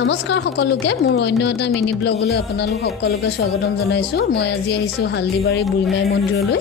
নমস্কাৰ সকলোকে মোৰ অন্য এটা মিনি ব্লগলৈ আপোনালোক সকলোকে স্বাগতম জনাইছোঁ। মই আজি আহিছোঁ হালদিবাৰী বুঢ়ীমাই মন্দিৰলৈ।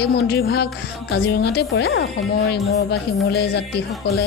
এই মন্দিৰভাগ কাজিৰঙাতে পৰে। অসমৰ ইমূৰৰ পৰা সিমূৰলৈ যাত্ৰীসকলে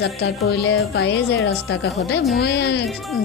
যাত্ৰা কৰিলে পায়েই যায় ৰাস্তা কাষতে। মই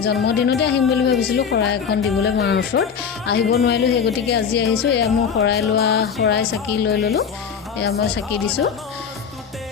জন্মদিনতে আহিম বুলি ভাবিছিলোঁ শৰাই এখন দিবলৈ মাৰ ওচৰত, আহিব নোৱাৰিলোঁ, সেই গতিকে আজি আহিছোঁ। এয়া মোৰ শৰাই চাকি লৈ ল'লোঁ। এয়া মই চাকি দিছোঁ,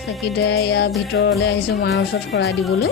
চাকি দিয়া এয়া ভিতৰলৈ আহিছোঁ মাৰ ওচৰত শৰাই দিবলৈ।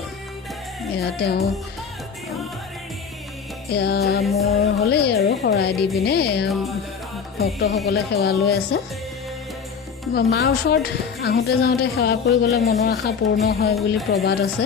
এয়া তেওঁ এয়া মোৰ হ'লেই আৰু শৰাই দি পিনে ভক্তসকলে সেৱা লৈ আছে। মাৰ ওচৰত আহোঁতে যাওঁতে সেৱা কৰি গ'লে মনৰ আশা পূৰ্ণ হয় বুলি প্ৰবাদ আছে।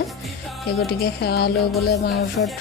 সেই গতিকে সেৱা লৈ গ'লে মাৰ ওচৰত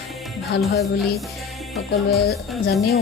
ভাল হয় বুলি সকলোৱে জানেও।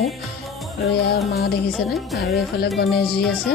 আৰু এয়া মা দেখিছেনে, আৰু এইফালে গণেশজী আছে।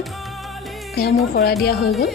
এয়া মোৰ শৰাই দিয়া হৈ গ'ল।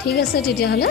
ঠিক আছে তেতিয়াহ'লে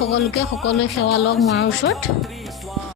সকলোৱে সেৱা লওক মাৰ ওচৰত।